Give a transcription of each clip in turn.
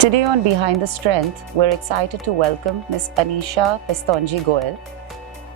Today on Behind the Strength, we're excited to welcome Ms. Anisha Pestonji Goel,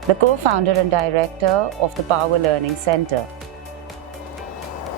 the co-founder and director of the Power Learning Center,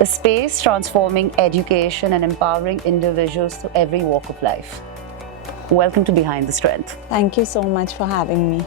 a space transforming education and empowering individuals through every walk of life. Welcome to Behind the Strength. Thank you so much for having me.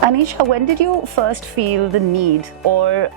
Anisha, when did you first feel the need, or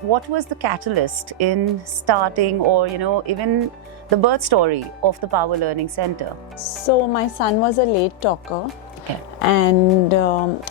what was the catalyst in starting, or even the birth story of the Power Learning Center? So my son was a late talker. Okay. And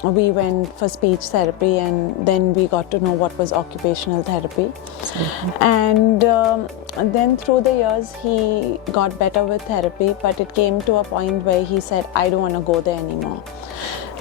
we went for speech therapy, and then we got to know what was occupational therapy. Absolutely. And then through the years he got better with therapy, but it came to a point where he said, I don't want to go there anymore.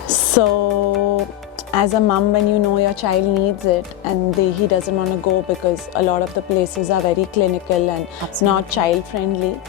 So as a mom, when you know your child needs it and he doesn't want to go because a lot of the places are very clinical and not child friendly,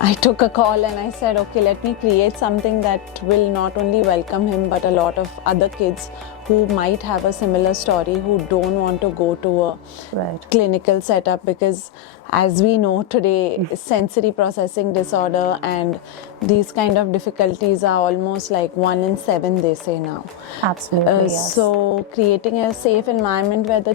I took a call and I said, okay, let me create something that will not only welcome him but a lot of other kids who might have a similar story, who don't want to go to a clinical setup, because as we know today, sensory processing disorder and these kind of difficulties are almost like 1 in 7, they say now. Absolutely, yes. So creating a safe environment where the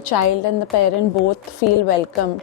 child and the parent both feel welcomed,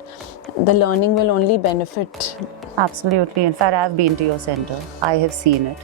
the learning will only benefit. Absolutely. In fact, I've been to your center. I have seen it.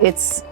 It's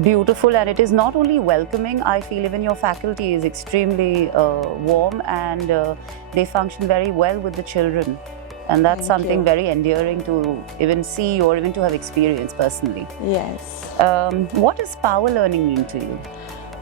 beautiful, and it is not only welcoming. I feel even your faculty is extremely warm, and they function very well with the children. And that's something very endearing to even see or even to have experienced personally. Yes. What does power learning mean to you?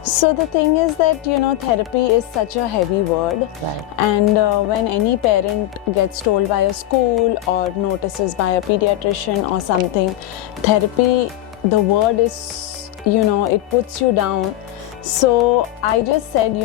So the thing is that, therapy is such a heavy word. Right. And when any parent gets told by a school or notices by a pediatrician or something, therapy, the word is, it puts you down. So I just said,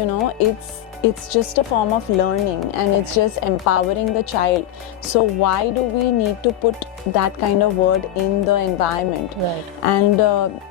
it's just a form of learning and it's just empowering the child. So why do we need to put that kind of word in the environment? Right. And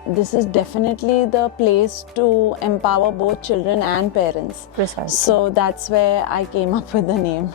this is definitely the place to empower both children and parents. Precisely. So that's where I came up with the name.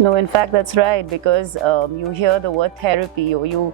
No, in fact, that's right, because you hear the word therapy or you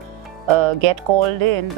get called in,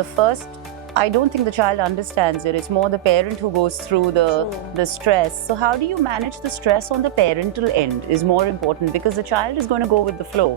I don't think the child understands it. It's more the parent who goes through the stress. So how do you manage the stress on the parental end is more important, because the child is going to go with the flow.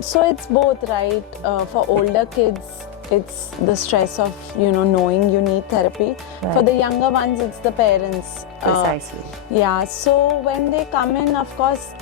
So it's both, right? For older kids, it's the stress of, knowing you need therapy. Right. For the younger ones, it's the parents. Precisely. Yeah, so when they come in, of course,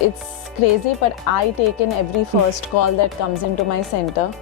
it's crazy, but I take in every first call that comes into my center.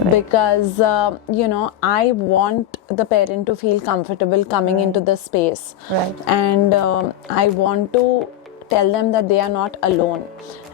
Right. Because, I want the parent to feel comfortable coming into the space. Right. And I want to tell them that they are not alone.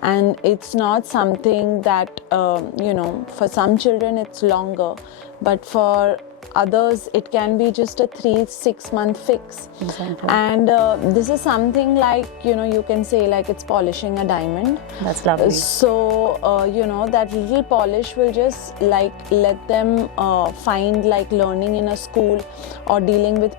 And it's not something that, for some children it's longer, but for others it can be just a 3-6 month fix. Exactly. And this is something like, you can say like it's polishing a diamond. That's lovely. So, that little polish will just like let them find like learning in a school or dealing with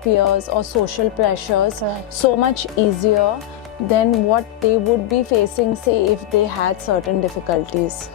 peers or social pressures so much easier than what they would be facing, say, if they had certain difficulties.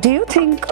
Do you think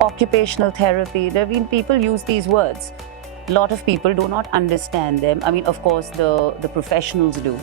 occupational therapy, there have been people use these words. A lot of people do not understand them. I mean, of course, the professionals do.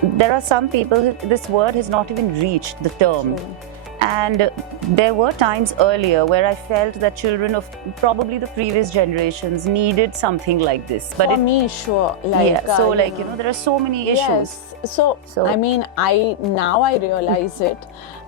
There are some people, this word has not even reached the term. True. And there were times earlier where I felt that children of probably the previous generations needed something like this. But for me, sure. There are so many issues. Yes. So I mean, now I realize it,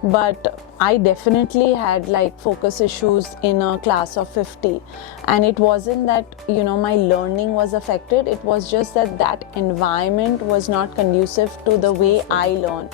but I definitely had like focus issues in a class of 50. And it wasn't that, my learning was affected. It was just that environment was not conducive to the way I learn.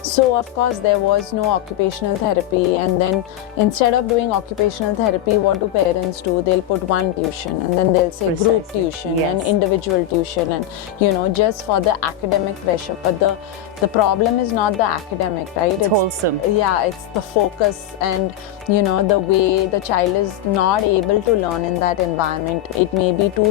So of course there was no occupational therapy, and then instead of doing occupational therapy, what do parents do? They'll put one tuition and then they'll say group tuition and individual tuition, and just for the academic pressure. But the problem is not the academic, right? It's wholesome. Yeah, it's the focus and the way the child is not able to learn in that environment. It may be too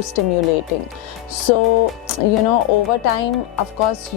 stimulating. So over time, of course,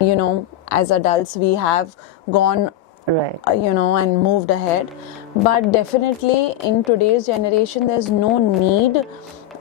as adults we have gone Right. and moved ahead. But definitely in today's generation, there's no need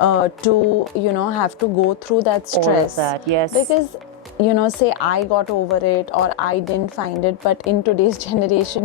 to, have to go through that stress. All of that, yes. Because, say I got over it or I didn't find it, but in today's generation,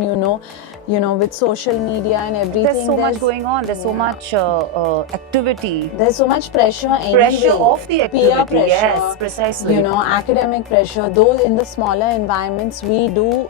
with social media and everything, There's so much going on. There's so much activity. There's so much pressure anyway. Pressure of the activity. Peer pressure, yes, precisely. Academic pressure. Though in the smaller environments, we do,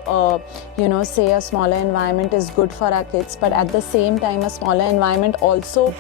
say a smaller environment is good for our kids, but at the same time, a smaller environment also,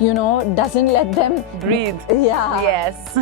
doesn't let them breathe. Yeah. Yes.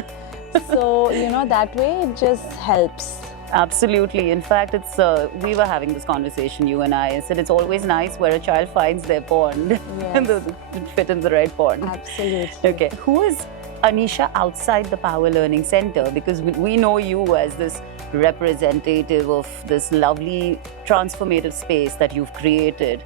So, that way it just helps. Absolutely. In fact, it's we were having this conversation, you and I said it's always nice where a child finds their pond and Yes. they fit in the right pond. Absolutely. Okay. Who is Anisha outside the Power Learning Center? Because we know you as this representative of this lovely transformative space that you've created.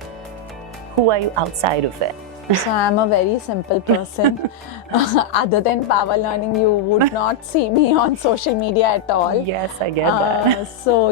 Who are you outside of it? So I'm a very simple person. Other than Power Learning, you would not see me on social media at all. Yes, I get that. So,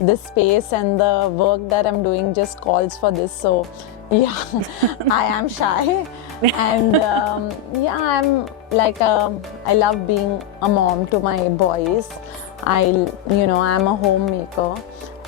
this space and the work that I'm doing just calls for this. So, yeah, I am shy. And I'm like, I love being a mom to my boys. I'm a homemaker.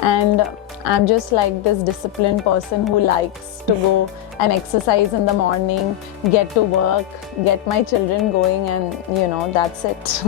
And I'm just like this disciplined person who likes to go and exercise in the morning, get to work, get my children going, and that's it.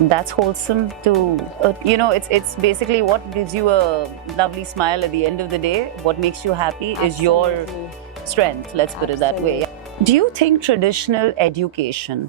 That's wholesome too. It's basically what gives you a lovely smile at the end of the day. What makes you happy is your Absolutely. strength, let's put it that way. Absolutely. Do you think traditional education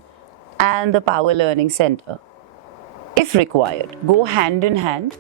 and the Power Learning Center, if required, go hand in hand?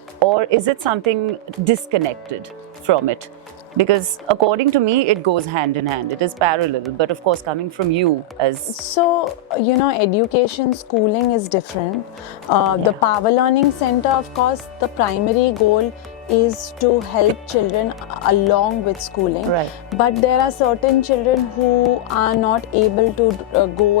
Or is it something disconnected from it? Because according to me, it goes hand in hand. It is parallel. But of course, coming from you as... So, education, schooling is different. The Power Learning Center, of course, the primary goal is to help children along with schooling. Right. But there are certain children who are not able to go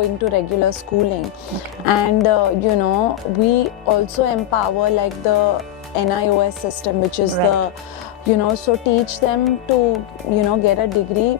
into regular schooling. And, we also empower like the NIOS system, which is Right. so teach them to, get a degree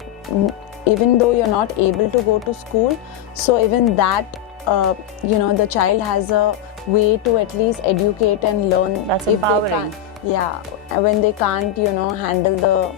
even though you're not able to go to school. So even that, the child has a way to at least educate and learn. That's if empowering. They can't, yeah, when they can't, handle the,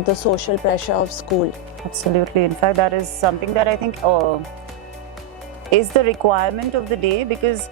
the social pressure of school. Absolutely. In fact, that is something that I think is the requirement of the day, because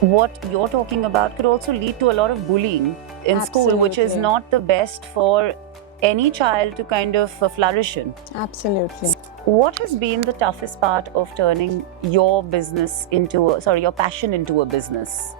what you're talking about could also lead to a lot of bullying in school, which is Absolutely. not the best for any child to kind of flourish in. Absolutely. What has been the toughest part of turning your business into, your passion into a business?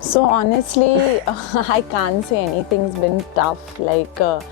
So honestly, I can't say anything's been tough. Like, the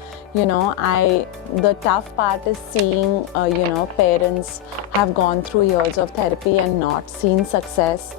tough part is seeing, parents have gone through years of therapy and not seen success.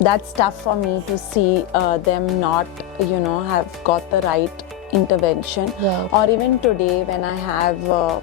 That's tough for me to see them not, have got the right intervention. Right. Or even today when I have,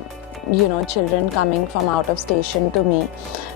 children coming from out of station to me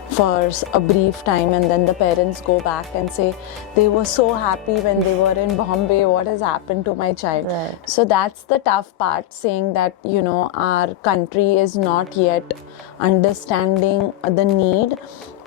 for a brief time, and then the parents go back and say they were so happy when they were in Bombay, what has happened to my child? Right. So that's the tough part, saying that our country is not yet understanding the need,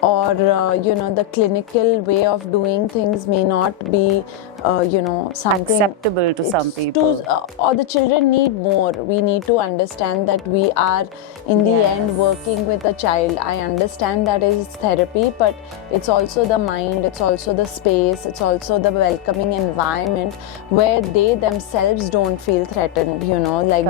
or the clinical way of doing things may not be something Acceptable to some people. Or the children need more. We need to understand that we are in the Yes. end working with a child. I understand that is therapy, but it's also the mind, it's also the space, it's also the welcoming environment where they themselves don't feel threatened, like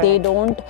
they Correct. don't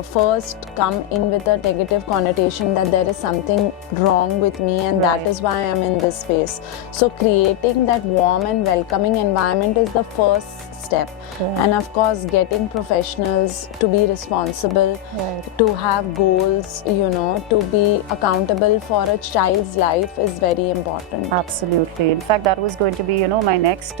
first come in with a negative connotation that there is something wrong with me, and Right. that is why I'm in this space. So creating that warm and welcoming environment is the first step. Right. And of course, getting professionals to be responsible, Right. to have goals, to be accountable for a child's life is very important. Absolutely. In fact, that was going to be, my next,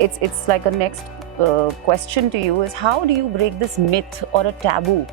it's like a next question to you is, how do you break this myth or a taboo?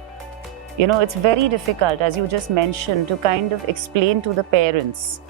It's very difficult, as you just mentioned, to kind of explain to the parents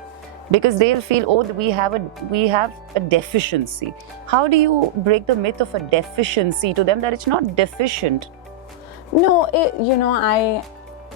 because they'll feel, oh, we have a deficiency. How do you break the myth of a deficiency to them, that it's not deficient? No,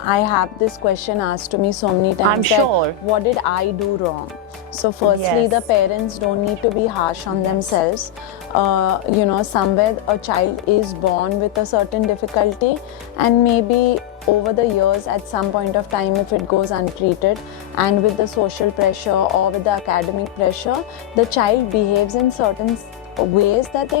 I have this question asked to me so many times. I'm sure. What did I do wrong? So firstly, Yes. the parents don't need to be harsh on themselves. Somewhere a child is born with a certain difficulty, and maybe over the years, at some point of time, if it goes untreated, and with the social pressure or with the academic pressure, the child behaves in certain ways that they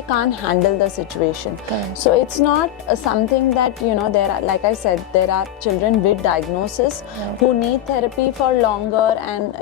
can't handle the situation. Correct. So it's not something that, there are, like I said, there are children with diagnosis who need therapy for longer and,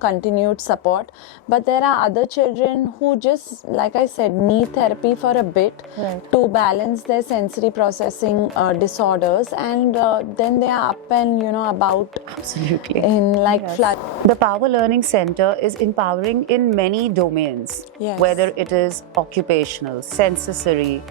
continued support. But there are other children who just, like I said, need therapy for a bit to balance their sensory processing disorders, and then they are up and, about Absolutely. in like flood. The Power Learning Center is empowering in many domains, Yes. whether it is occupational, sensory,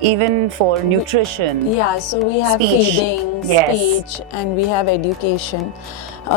even for nutrition. Yeah, so we have Speech. feeding, Yes. speech, and we have education.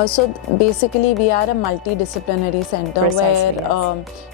So basically, we are a multidisciplinary center Precisely,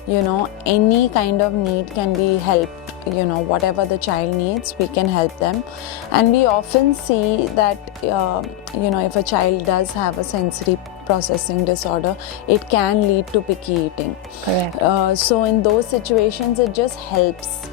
where, any kind of need can be helped. Whatever the child needs, we can help them. And we often see that, if a child does have a sensory processing disorder, it can lead to picky eating. Correct. So in those situations, it just helps,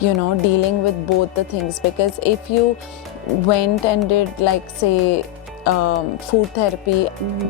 dealing with both the things. Because if you went and did, like, say, food therapy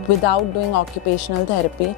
without doing occupational therapy,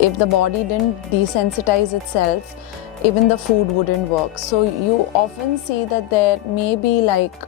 if the body didn't desensitize itself, even the food wouldn't work. So you often see that there may be like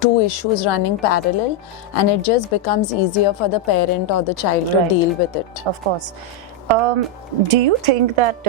two issues running parallel, and it just becomes easier for the parent or the child to deal with it. Of course. Do you think that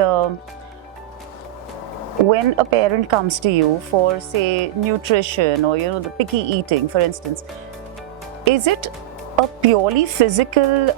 when a parent comes to you for, say, nutrition or, the picky eating, for instance, is it a purely physical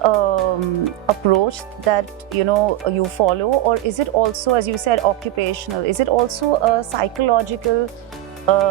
approach that you follow, or is it also, as you said, occupational? Is it also a psychological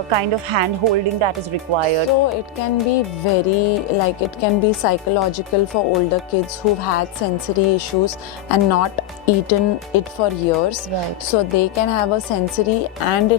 kind of hand holding that is required? So it can be it can be psychological for older kids who've had sensory issues and not eaten it for years. Right. So they can have a sensory, and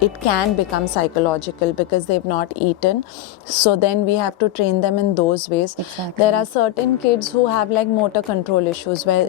it can become psychological because they've not eaten. So then we have to train them in those ways. Exactly. There are certain kids who have like motor control issues where,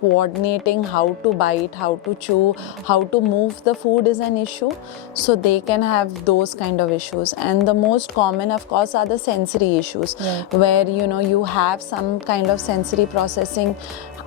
coordinating how to bite, how to chew, how to move the food is an issue. So they can have those kind of issues. And the most common, of course, are the sensory issues where, you have some kind of sensory processing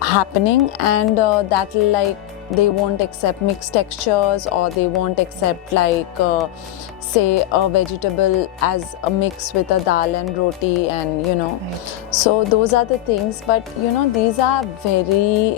happening, and that will, like, they won't accept mixed textures, or they won't accept say a vegetable as a mix with a dal and roti, and so those are the things. But these are very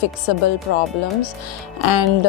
fixable problems, and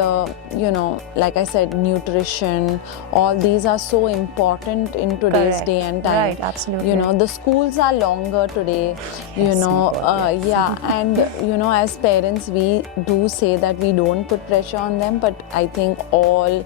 like I said, nutrition, all these are so important in today's day and time. Right, absolutely. The schools are longer today, and as parents, we do say that we don't put pressure on them, but I think all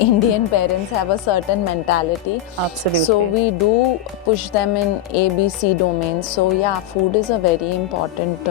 Indian parents have a certain mentality. Absolutely. So we do push them in ABC domains. So yeah, food is a very important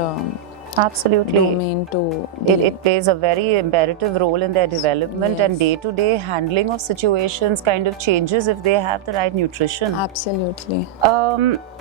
Absolutely. domain to it plays a very imperative role in their development, and day-to-day handling of situations kind of changes if they have the right nutrition. Absolutely.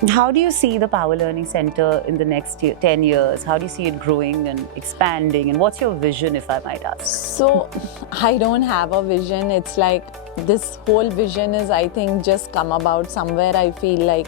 How do you see the Power Learning Center in the next 10 years? How do you see it growing and expanding? And what's your vision, if I might ask? So I don't have a vision. It's like this whole vision is, I think, just come about somewhere. I feel like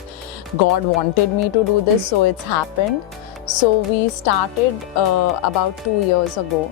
God wanted me to do this, so it's happened. So we started about 2 years ago,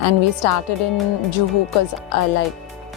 and we started in Juhu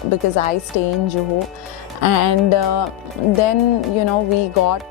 because I stay in Juhu, and then we got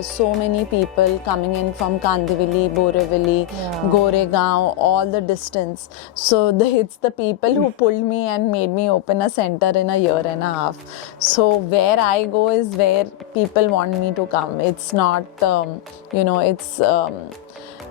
so many people coming in from Kandivali, Borivali, Goregaon, all the distance. So it's the people who pulled me and made me open a center in a year and a half. So where I go is where people want me to come. It's not,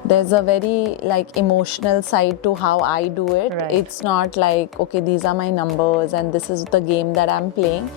there's a very emotional side to how I do it. Right. It's not like, okay, these are my numbers and this is the game that I'm playing.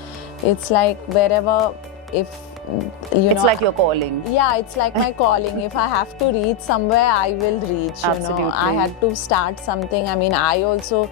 It's like wherever, if It's like your calling. Yeah, it's like my calling. If I have to reach somewhere, I will reach. Absolutely. I had to start something. I mean, I also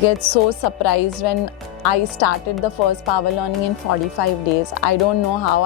get so surprised when I started the first power learning in 45 days. I don't know how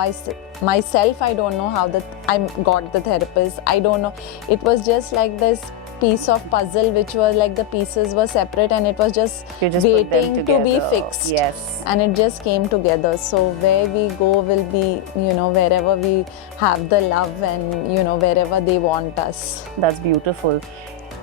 myself, I don't know how I got the therapist. I don't know. It was just like this piece of puzzle which was like the pieces were separate and it was just waiting to be fixed. Yes. And it just came together. So where we go will be, wherever we have the love and, wherever they want us. That's beautiful.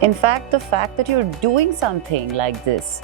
In fact, the fact that you're doing something like this,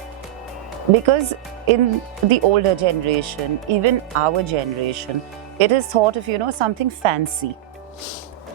because in the older generation, even our generation, it is thought of, something fancy.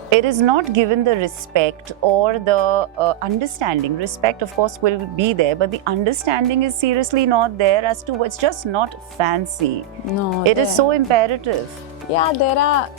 It is not given the respect or the understanding. Respect, of course, will be there, but the understanding is seriously not there as to what's just not fancy. No, it is so imperative. Yeah, there are,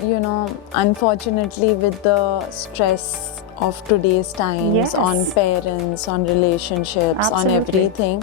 unfortunately, with the stress of today's times, Yes. on parents, on relationships, Absolutely. on everything,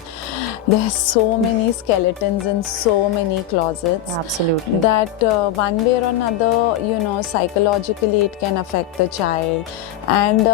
there's so many skeletons in so many closets. Absolutely. That one way or another, psychologically it can affect the child. And,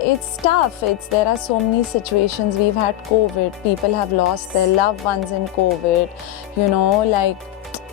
it's tough. There are so many situations. We've had COVID. People have lost their loved ones in COVID. Like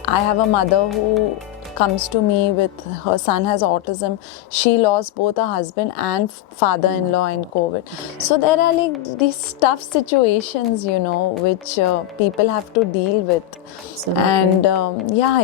I have a mother who comes to me with her son has autism. She lost both her husband and father-in-law in COVID. So there are like these tough situations, which people have to deal with. Absolutely. And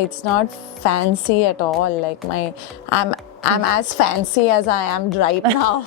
it's not fancy at all. Like I'm as fancy as I am right now.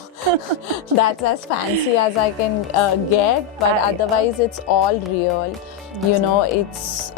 That's as fancy as I can get. But otherwise, it's all real. It's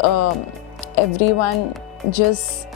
everyone just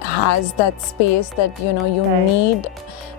has that space that you need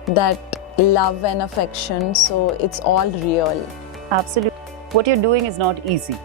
that love and affection, so it's all real. Absolutely. What you're doing is not easy,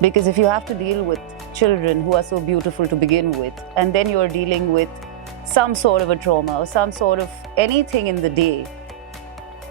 because if you have to deal with children who are so beautiful to begin with, and then you're dealing with some sort of a trauma or some sort of anything in the day,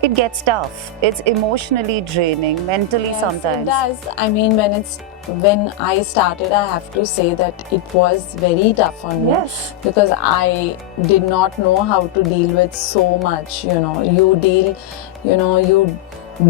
it gets tough. It's emotionally draining, mentally sometimes. It does. I mean, when I started, I have to say that it was very tough on me. Yes. Because I did not know how to deal with so much. You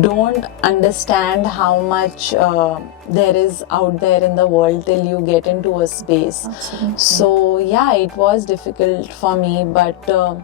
don't understand how much there is out there in the world till you get into a space. Absolutely. So it was difficult for me, but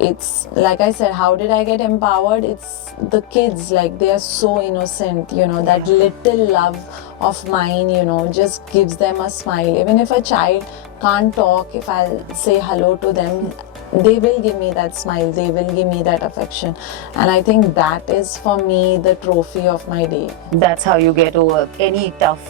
it's like I said, how did I get empowered? It's the kids, like they are so innocent, that little love of mine, just gives them a smile. Even if a child can't talk, if I'll say hello to them, they will give me that smile, they will give me that affection. And I think that is for me the trophy of my day. That's how you get over any tough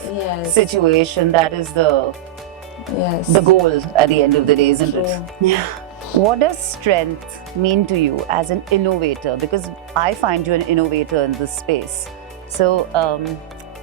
situation. That is the goal at the end of the day, isn't it? Yeah. What does strength mean to you as an innovator? Because I find you an innovator in this space. So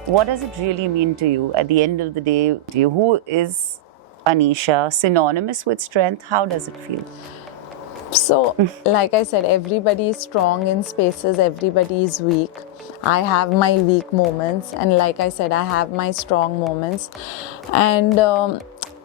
what does it really mean to you at the end of the day? Who is Anisha? Synonymous with strength? How does it feel? So, like I said, everybody is strong in spaces, everybody is weak. I have my weak moments, and like I said, I have my strong moments. And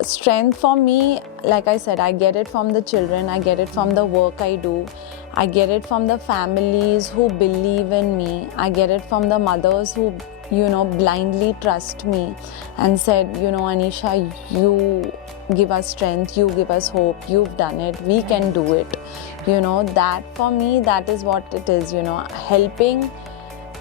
strength for me, like I said, I get it from the children, I get it from the work I do, I get it from the families who believe in me, I get it from the mothers who blindly trust me and said, Anisha, you give us strength, you give us hope, you've done it, we can do it. That for me, that is what it is, helping.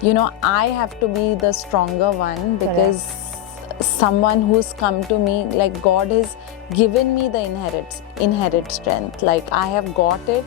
I have to be the stronger one, because someone who's come to me, like God has given me the inherent strength. Like I have got it.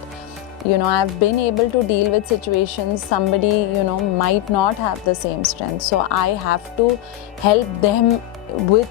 I've been able to deal with situations somebody, might not have the same strength. So I have to help them with,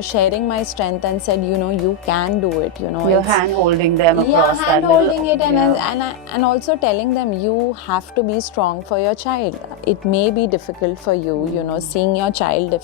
sharing my strength and said, you can do it, You're hand-holding them across that. Hand-holding it and also telling them you have to be strong for your child. It may be difficult for you, seeing your child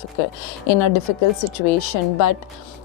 in a difficult situation, but,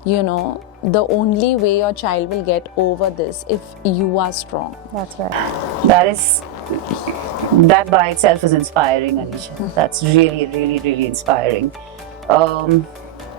the only way your child will get over this if you are strong. That's right. That by itself is inspiring, Anisha. That's really, really, really inspiring.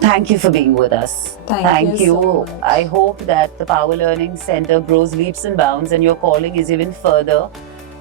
Thank you for being with us. Thank you so much. I hope that the Power Learning Center grows leaps and bounds and your calling is even further.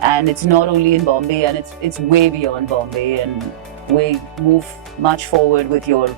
And it's not only in Bombay, and it's way beyond Bombay, and we move much forward with your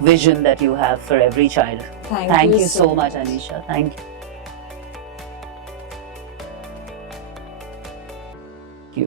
vision that you have for every child. Thank you so much, Anisha. Thank you.